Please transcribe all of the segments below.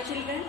Hi children,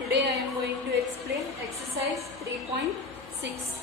today I am going to explain exercise 3.6.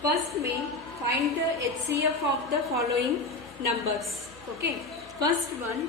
First main, find the HCF of the following numbers. Okay, first one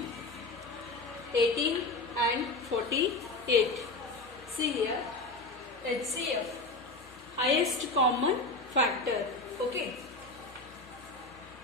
18 and 48. See here, HCF, highest common factor. Okay,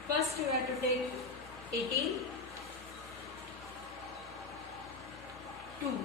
first you have to take 18, 2.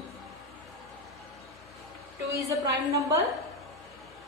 2 is a prime number.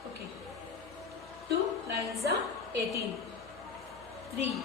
Okay. 2 9s are 18. 3.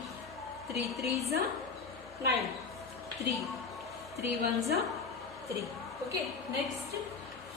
3 3s are 9. 3. 3 1s are 3. Okay. Next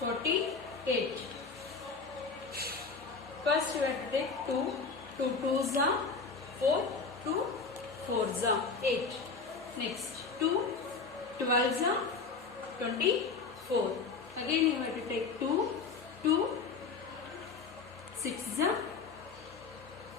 48. First you have to take 2. 2 2s are 4. 2 4s are 8. Next 2 12s are 24. Again you have to take 2, 2, 6 is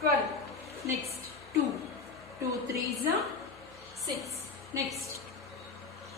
12. Next 2, 2 3 is 6. Next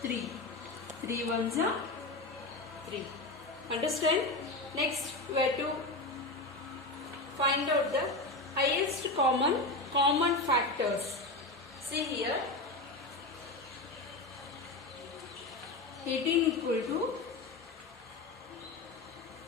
3, 3 1s are 3. Understand? Next we have to find out the highest common factors. See here, 18 equal to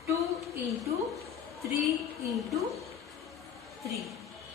2 into 3 into 3.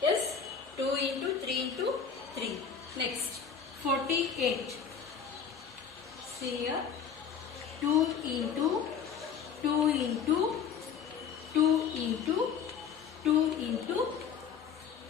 Yes, 2 into 3 into 3. Next, 48. See here, 2 into 2 into 2 into 2 into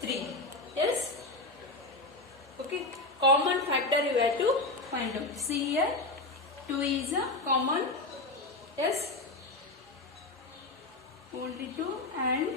3. Yes. Okay. Common factor you have to find out. See here, 2 is a common. Yes. Only 2 and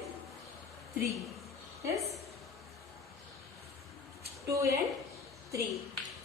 3. Yes. 2 and 3.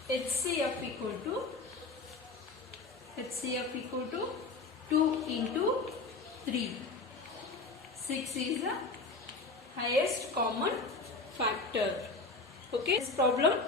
HCF equal to 2 into 3. 6 is the highest common factor. Okay. This problem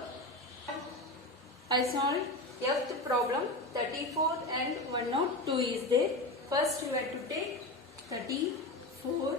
I solved. Fifth problem 34 and 102 is there. First you have to take 34.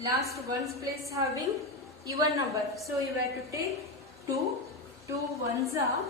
Last ones place having even number. So you have to take 2. 2 1s are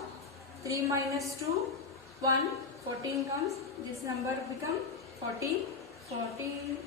3 minus 2 1. 14 comes. This number become 14. 14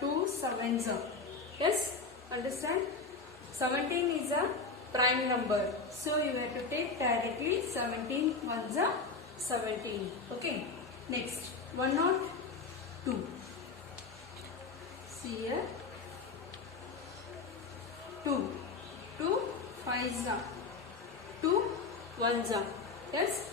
2 7s are. Yes. Understand? 17 is a prime number. So you have to take directly 17 1s are 17. Okay. Next 102. See here, 2 5s are 2 1s are. Yes.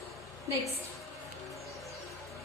Next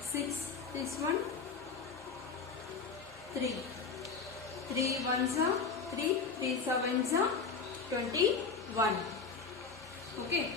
6, this one 3 1s are 3 7s are 21. Okay.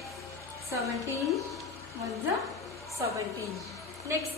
17 1s are 17. Next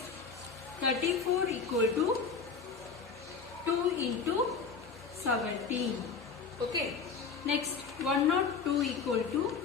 34 equal to 2 into 17. Okay. Next 102 equal to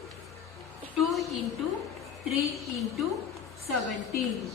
2 into 3 into 17.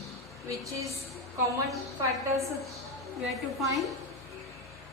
Which is common factors you have to find.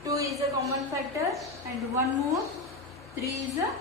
2 is a common factor and one more 3 is a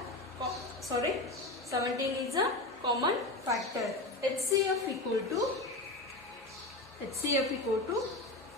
17 is a common factor. HCF equal to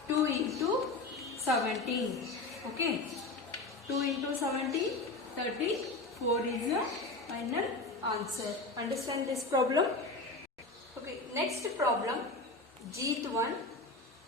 2 into 17. Okay. 2 into 17, 34 is the final answer. Understand this problem? Okay. Next problem, G1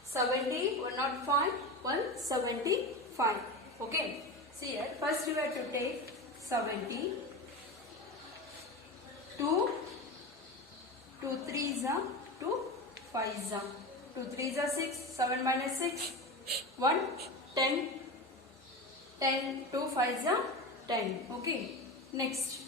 70 105 175. Okay. See here. First you have to take 70. 2 3s are 2 5s are 2 3s are 6. 7 minus 6 1. 10 2 5s are 10. Okay. Next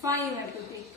5 you have to take.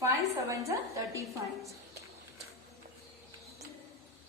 5 7s are 35.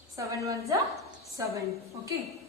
7 1s are 7. Okay.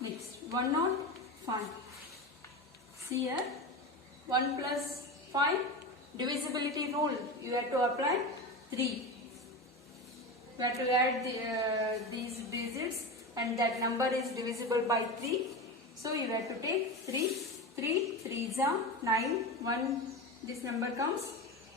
Next 105. See here, 1 plus 5 divisibility rule you have to apply. 3 we have to add these digits, and that number is divisible by 3. So you have to take 3. 3 3s are 9. 1, this number comes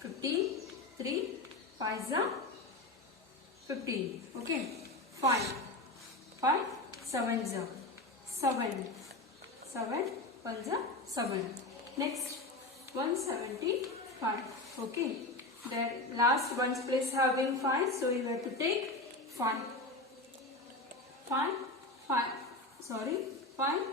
15. 3 5s are 15. Okay. 5 5 7s are 7. 7 1s are 7. Next 175. Okay. The last ones place having 5, so you have to take 5. 5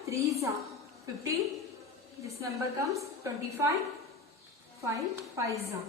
3s are 15. This number comes 25. 5 5s are.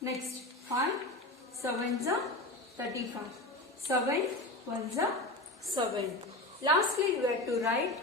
Next 5 7s are 35. 7 1s are 7. Lastly, you have to write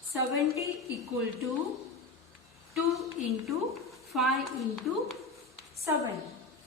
70 equal to 2 into 5 into 7.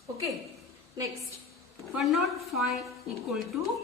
Okay. Next 105 equal to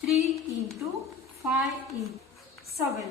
3 into 5 into 7.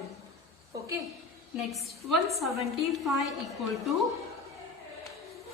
Okay. Next 175 equal to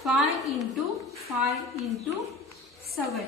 5 into 5 into 7.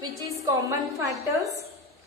Which is common factors?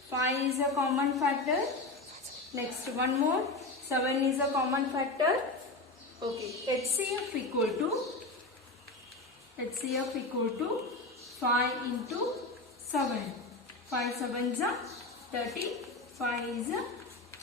5 is a common factor. Next one more. 7 is a common factor. Okay. HCF equal to 5 into 7. 5 7s are 30. 5 is the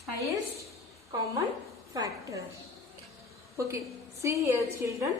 highest common factor. Okay. See here children.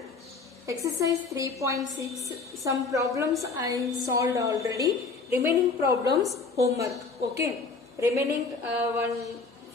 Exercise 3.6. Some problems I solved already. Remaining problems homework. Okay. Remaining 1,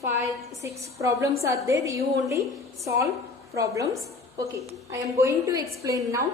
5, 6 problems are there. You only solve problems. Okay. I am going to explain now.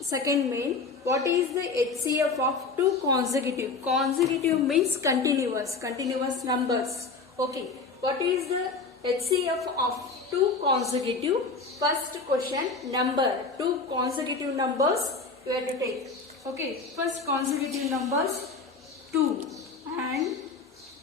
Second main. What is the HCF of two consecutive? Consecutive means continuous. Continuous numbers. Okay. What is the HCF of two consecutive? First question, number. Two consecutive numbers you have to take. Okay. First consecutive numbers 2 and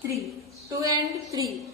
3. 2 and 3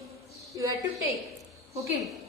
you have to take. Okay.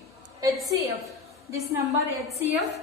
HCF. This number HCF.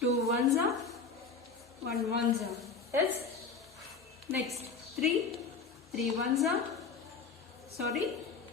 2 1s are 1 1s are. Yes. Next 3 3 1s are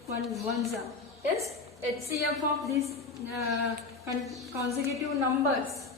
1 1s are. Yes. HCF of these consecutive numbers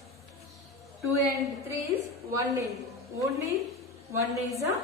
2 and 3 is 1 8. Only 1 is a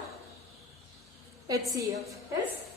HCF. Yes.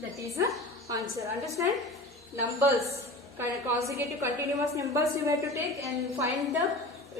That is the answer. Understand? Numbers. Consecutive continuous numbers you have to take and find the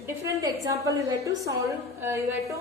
different example you have to solve. You have to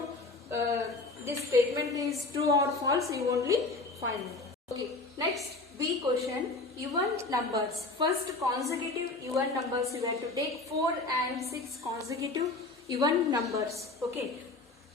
this statement is true or false. You only find it. Okay. Next B question. Even numbers. First consecutive even numbers you have to take 4 and 6 consecutive even numbers. Okay.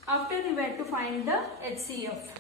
After you have to find the HCF.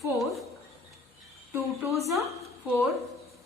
4 2 2s are 4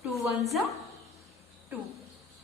2 1s are 2.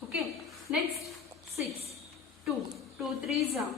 Okay. Next 6 2 2 3s are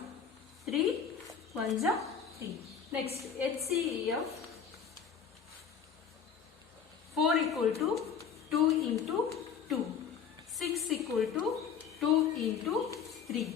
3 1s are 3. Next HCF 4 equal to 2 into 2. 6 equal to 2 into 3.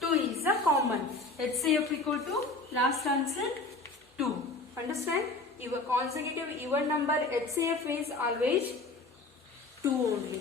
2 is a common. HCF equal to last answer 2. Understand? Your consecutive even number HCF is always 2 only.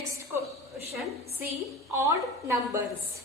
Next question. See odd numbers.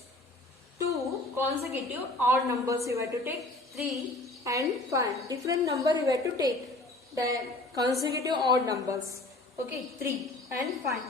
2 consecutive odd numbers you have to take. 3 and 5. Different number you have to take. The consecutive odd numbers. Okay. 3 and 5.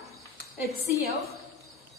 HCF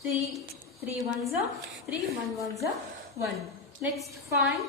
3 3 1s are 3 1 1s are 1. Next 5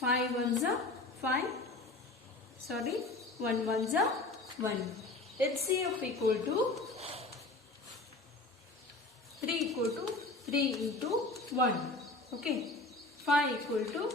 5 1s are 5. 1 1s are 1. HCF equal to 3 equal to 3 into 1. Okay. 5 equal to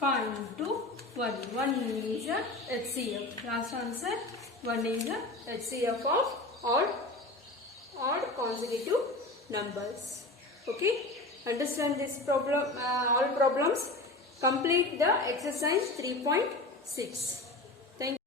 5 into 1. 1 is a HCF. Last answer 1 is a HCF of odd consecutive numbers. Okay. Understand this problem, all problems. Complete the exercise 3.6. Thank you.